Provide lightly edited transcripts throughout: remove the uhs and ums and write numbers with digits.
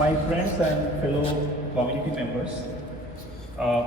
My friends and fellow community members,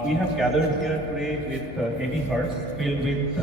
we have gathered here today with heavy hearts filled with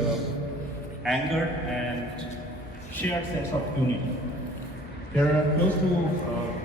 anger and shared sense of unity. There are close to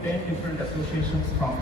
10 different associations from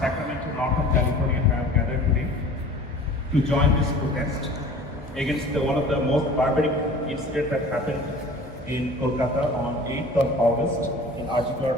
Sacramento, Northern California have gathered today to join this protest against one of the most barbaric incidents that happened in Kolkata on 8th of August in R.G. Kar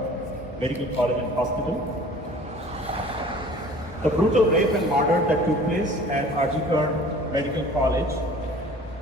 Medical College and Hospital. The brutal rape and murder that took place at R.G. Kar Medical College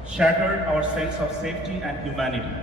shattered our sense of safety and humanity.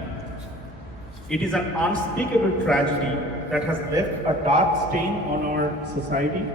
It is an unspeakable tragedy that has left a dark stain on our society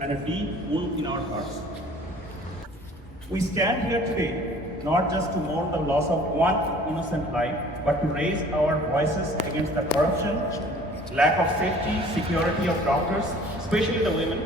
and a deep wound in our hearts. We stand here today not just to mourn the loss of one innocent life, but to raise our voices against the corruption, lack of safety, security of doctors, especially the women,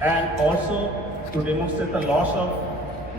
and also to demonstrate the loss of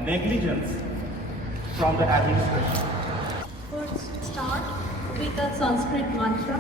negligence from the administration. First, start with a Sanskrit mantra,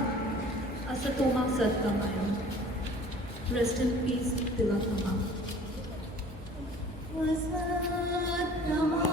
Asatoma Satgamaya. Rest in peace, Tilakama. Asatoma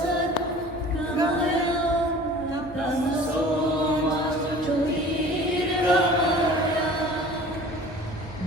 Satgamaya, Brahmasoma Jyotirgamaya,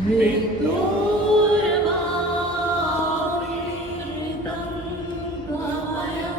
Mrityurvamritam Gaya,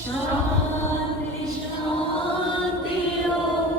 Shanti Shanti Om,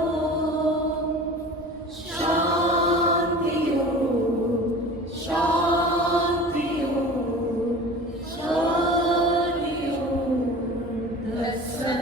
Shanti Om, Shanti Om, Shanti Om, Darshan.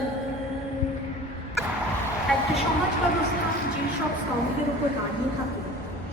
একটা সমাজ ব্যবস্থা যেসব স্তম্ভের উপর দাঁড়িয়ে থাকে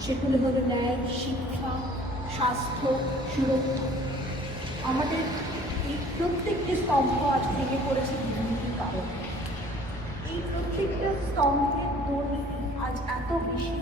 সেগুলো হলো ন্যায়, শিক্ষা, স্বাস্থ্য, সুরক্ষা। আমাদের এই প্রত্যেকটি স্তম্ভ আজ ভেঙে পড়েছে দুর্নীতির কারণে। এই প্রত্যেকটা স্তম্ভের দুর্নীতি আজ এত বেশি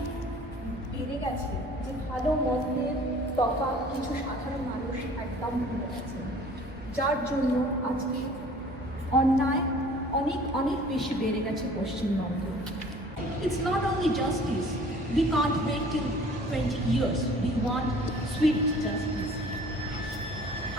বেড়ে গেছে যে ভালো মন্দের তফাৎ কিছু সাধারণ মানুষ একদম ভুলে গেছে, যার জন্য আজকে অন্যায় অনেক অনেক বেশি বেড়ে গেছে পশ্চিমবঙ্গে। It's not only justice. We can't wait till 20 years. We want swift justice.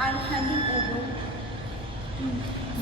I'm handing over to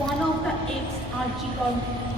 one of the ex-R.G. Kar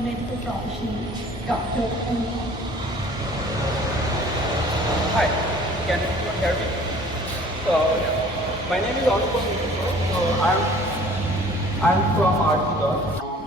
medical professionals, Dr. Anupam. Hi, can everyone hear me? So, my name is Anupam. So, I'm from R.G. Kar.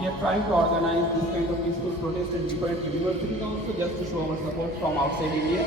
We are trying to organize this kind of peaceful protest in different universities also, just to show our support from outside India.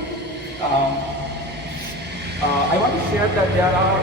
I want to share that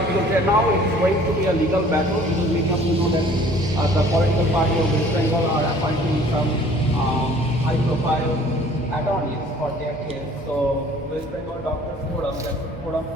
because now it is going to be a legal battle, because we come to know that the political party of West Bengal are appointing some high-profile attorneys for their case. So West Bengal Doctors Forum, that forum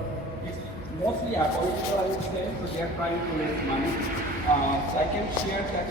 is mostly apolitical, I would say, so they are trying to raise money. So I can share that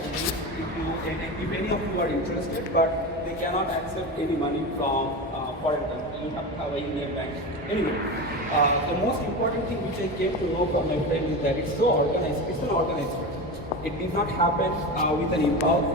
if any of you are interested, but they cannot accept any money from foreign country. You have to have an Indian bank. Anyway, the most important thing which I came to know from my friend is that it's so organized. It's an organized process. It did not happen with an impulse,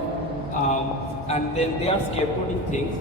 and then they are scapegoating things.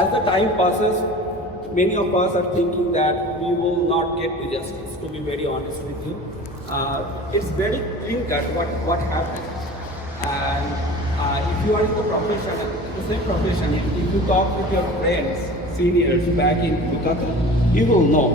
As the time passes, many of us are thinking that we will not get to justice, to be very honest with you. It's very clear cut what happened. And if you are in the profession, the same profession, if you talk with your friends, seniors back in Kolkata, you will know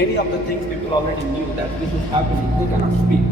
many of the things people already knew that this is happening. They cannot speak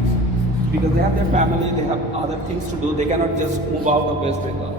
because they have their family, they have other things to do. They cannot just move out of West Bengal.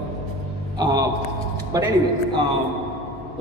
But anyway,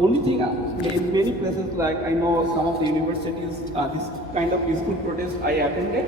only thing in many places, like I know some of the universities, this kind of peaceful protest I attended,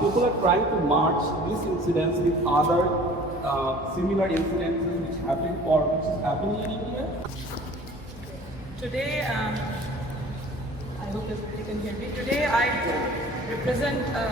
people are trying to match these incidents with other similar incidents which is happening in India. Today, I hope everybody can hear me. Today I represent a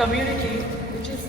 community which is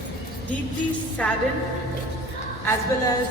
deeply saddened as well as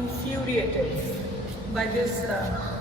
infuriated by this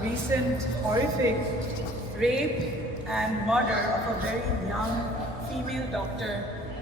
recent horrific rape and murder of a very young female doctor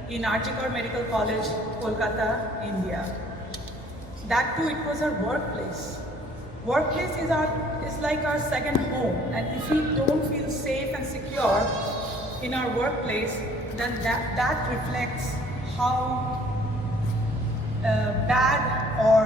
in R.G. Kar Medical College, Kolkata, India. That too, it was her workplace. Workplace is is like our second home, and if we don't feel safe and secure in our workplace, then that reflects how bad or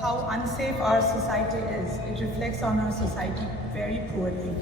how unsafe our society is. It reflects on our society very poorly.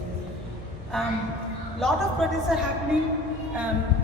Lot of protests are happening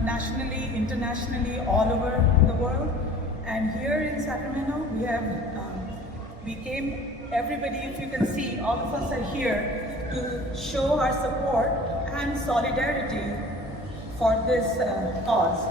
nationally, internationally, all over the world. And here in Sacramento, everybody, if you can see, all of us are here to show our support and solidarity for this cause.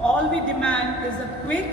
All we demand is a quick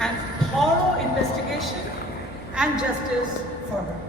and thorough investigation and justice for her.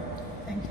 Thank you.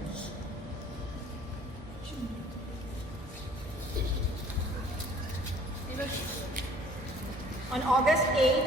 On August 8,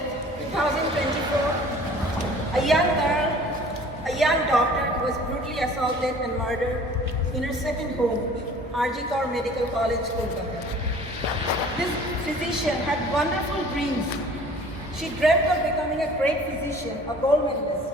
2024, a young girl, a young doctor was brutally assaulted and murdered in her second home, RG Kar Medical College, Kolkata. This physician had wonderful dreams. She dreamt of becoming a great physician, a gold medalist,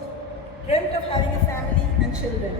dreamt of having a family and children.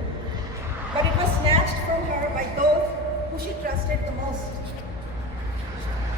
But it was snatched from her by those who she trusted the most.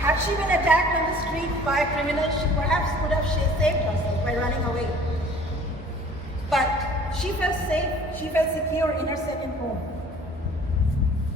Had she been attacked on the street by a criminal, she perhaps could have saved herself by running away. But she felt safe, she felt secure in her second home.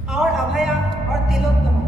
Our Abhaya or Tilottama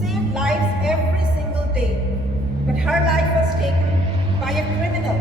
saved lives every single day, but her life was taken by a criminal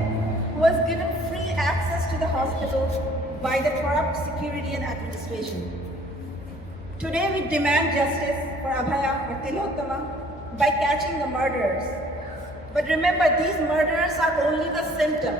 who was given free access to the hospital by the corrupt security and administration. Today we demand justice for Abhaya or Tilottama by catching the murderers. But remember, these murderers are only the symptoms.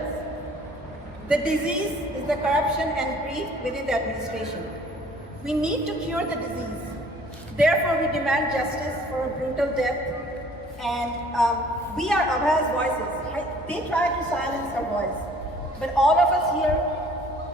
The disease is the corruption and greed within the administration. We need to cure the disease. Therefore, we demand justice for a brutal death, and we are Abhaya's voices. They try to silence our voice, but all of us here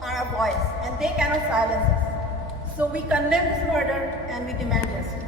are our voice, and they cannot silence us. So we condemn this murder and we demand justice.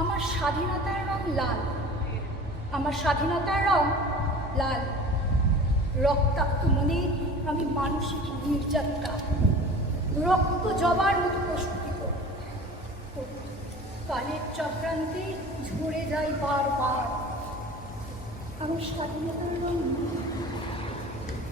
আমার স্বাধীনতার রং লাল, আমার স্বাধীনতার রং লাল। রক্তাক্ত মনে আমি মানসিক নির্যাতনা, রক্ত জবার মতো প্রস্তুতি করি। কালের চক্রান্তে ঝরে যাই বারবার। আমার স্বাধীনতার রং নীল,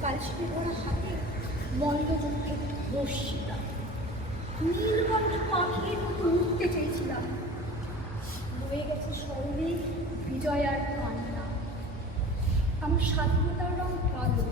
কালশিটে ভরা হাতে মল্লযুদ্ধের রশ্মিটা। নীলকণ্ঠ পাখির মতো উঠতে চেয়েছিলাম, হয়ে গেছে স্মরণে বিজয় আর কান্না। আমার স্বাধীনতার রং কালো,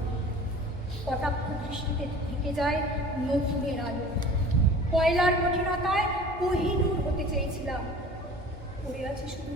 কটাক্ষ দৃষ্টিতে থেকে যায় নতুনের আলো। কয়লার কঠিনতায় কোহিনূর হতে চেয়েছিলাম, পড়ে আছে শুধু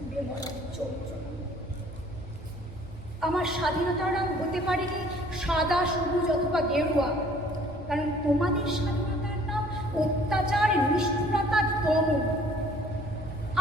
উড়ে মরার চরিত্র। আমার স্বাধীনতার রং হতে পারেনি সাদা, সবুজ অথবা গেরুয়া, কারণ তোমাদের স্বাধীনতার নাম অত্যাচার, নিষ্ঠুরতা, দমন।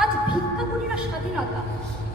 আজ ভিক্ষা করি না স্বাধীনতা,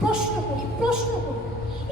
প্রশ্ন করি।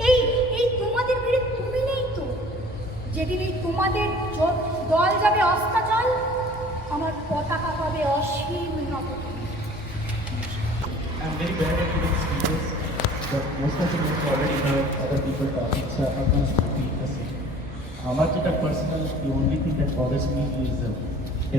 এই তোমাদের মেরে তুমি নেই তো, যেদিন এই তোমাদের দল যাবে অস্তাচল, আমার পতাকা পাবে অসীম নবতী। I'm very bad at giving speeches, but most of them you already heard other people talking, so I'm going to repeat the same. Much at a personal, the only thing that bothers me is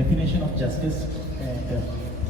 definition of justice, and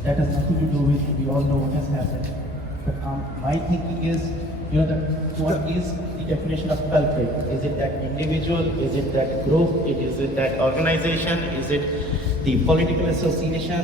that has nothing to do with, we all know what has happened. But my thinking is, that what is the definition of culprit? Is it that individual? Is it that group? Is it that organization? Is it the political association?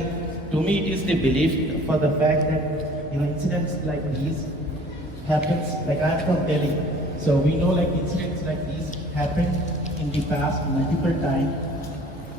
To me, it is the belief for the fact that incidents like these happens. Like I'm from Delhi, so we know like incidents like these happened in the past multiple times.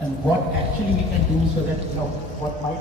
And what actually we can do so that what my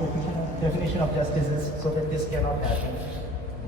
definition of justice is, so that this cannot happen.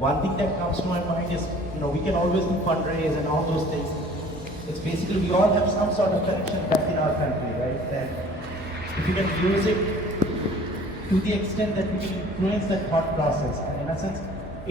One thing that comes to my mind is, we can always do fundraise and all those things. It's basically we all have some sort of connection back in our country, right? And if you can use it to the extent that we can influence that thought process, and in a sense,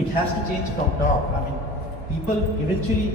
it has to change from top. I mean, people eventually,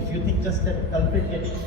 if you think just that culprit getting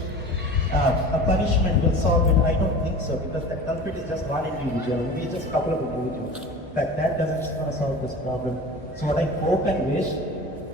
a punishment will solve it, I don't think so, because that culprit is just one individual, maybe just a couple of individuals. In fact, that doesn't solve this problem. So what I hope and wish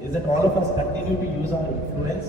is that all of us continue to use our influence,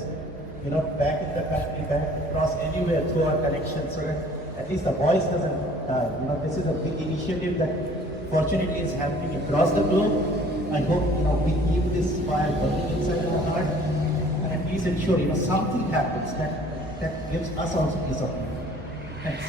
back in the country, back across anywhere through our connections, so that at least the voice doesn't die. You know, this is a big initiative that fortunately is happening across the globe. I hope, you know, we keep this fire burning inside our heart and at least ensure, you know, something happens that gives us also peace of mind. Thanks.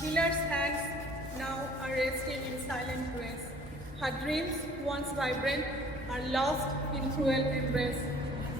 Hilar's hands now are resting in silent grace. Her dreams, once vibrant, are lost in cruel embrace.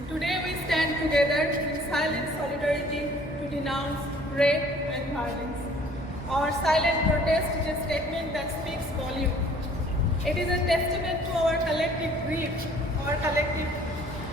Today we stand together in silent solidarity to denounce rape and violence. Our silent protest is a statement that speaks volume. It is a testament to our collective grief, our collective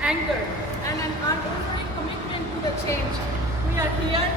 anger, and an unwavering commitment to the change. We are here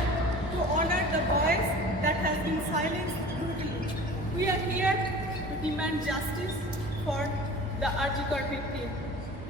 to honor the voice that has been silenced brutally. We are here to demand justice for the RG Kar victim.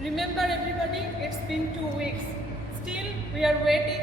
Remember everybody, it's been 2 weeks. Still, we are waiting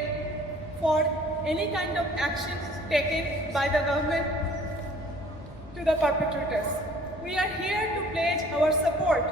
for any kind of action taken by the government to the perpetrators. We are here to pledge our support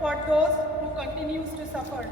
for those who continues to suffer.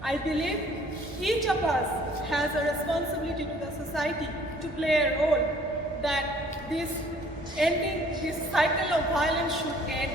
I believe each of us has a responsibility to the society to play a role that this cycle of violence should end.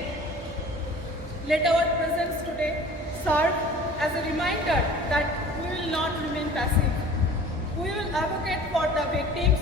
Let our presence today serve as a reminder that we will not remain passive. We will advocate for the victims,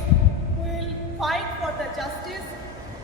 we will fight for the justice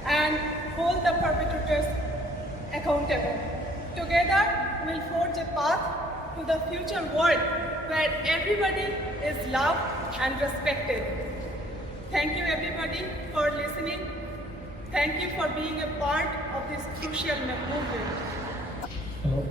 and hold the perpetrators accountable. Together, we will forge a path to the future world where everybody is loved and respected. Thank you everybody for listening. Thank you for being a part of this crucial movement. Hello.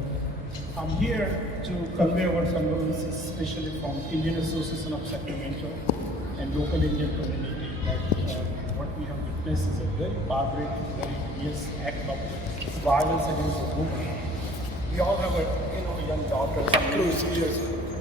I'm here to convey our condolences, especially from Indian Association of Sacramento and local Indian community, that what we have witnessed is a very barbaric, very heinous act of violence against a woman. We all have a young daughter, and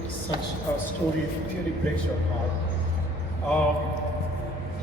such a story really breaks your heart.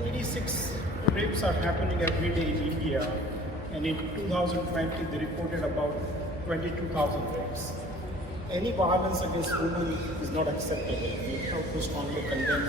86 rapes are happening every day in India, and in 2020 they reported about 22,000 rapes. Any violence against women is not acceptable. We have to strongly condemn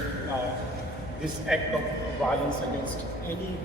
this act of violence against any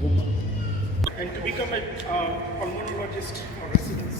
woman. And to become a pulmonologist or resident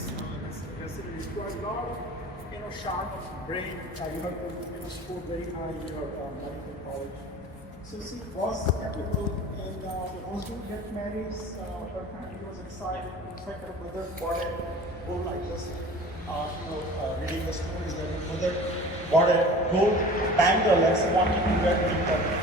requires a lot of sharp brain. You have to score very high in your medical college. So she was capable, and once you get married, her family was excited. In fact, her mother bought a gold necklace. Reading the stories that her mother bought a gold bangle and she wanted to get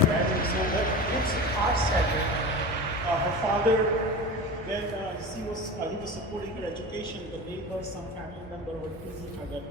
married. So that it's heart-shattering. Her father, when he was supporting her education, the neighbor, some family member were teasing her that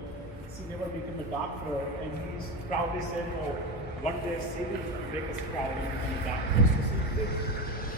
she never became a doctor, and he proudly said, "Oh, one day she will make us proud and become a doctor." So she did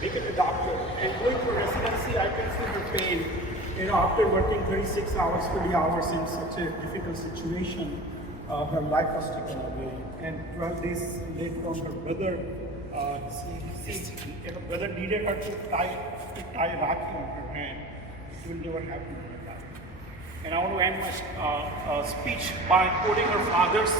become a doctor, and going for residency, I can feel the pain. After working 36 hours, 40 hours in such a difficult situation, her life was taken away. And 12 days later on, her brother, her brother needed her to tie Rakhi on her hand. It will never happen in her life. And I want to end my speech by quoting her father's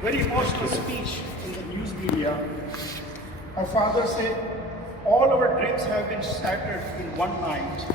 very emotional speech in the news media. Her father said, "All our dreams have been shattered in one night.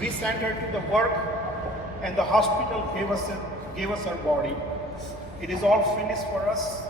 We sent her to the work and the hospital gave us her body. It is all finished for us.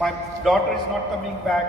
My daughter is not coming back.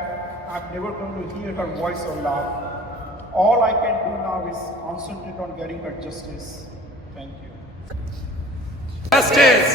I'm never going to hear her voice or laugh. All I can do now is concentrate on getting her justice." Thank you. Justice!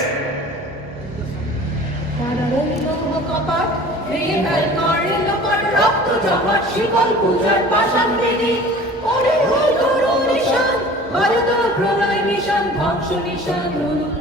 ধ্বংস নিশান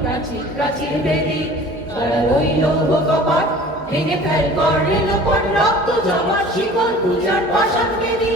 প্রাচীর প্রাচীর বেদি তারা রইল কপাট ভেঙে fail করে লোপট রক্ত জমা শিকল পূজার পাষাণ বেদি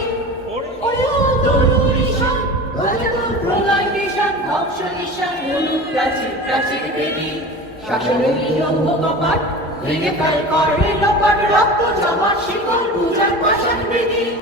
প্রলয় নিশান ধ্বংস নিশান প্রাচীর প্রাচীর বেদি শাসন লৌহ কপাট ভেঙে ফেল করে লোপট রক্ত জমা শিকল পূজার পাষাণ বেদি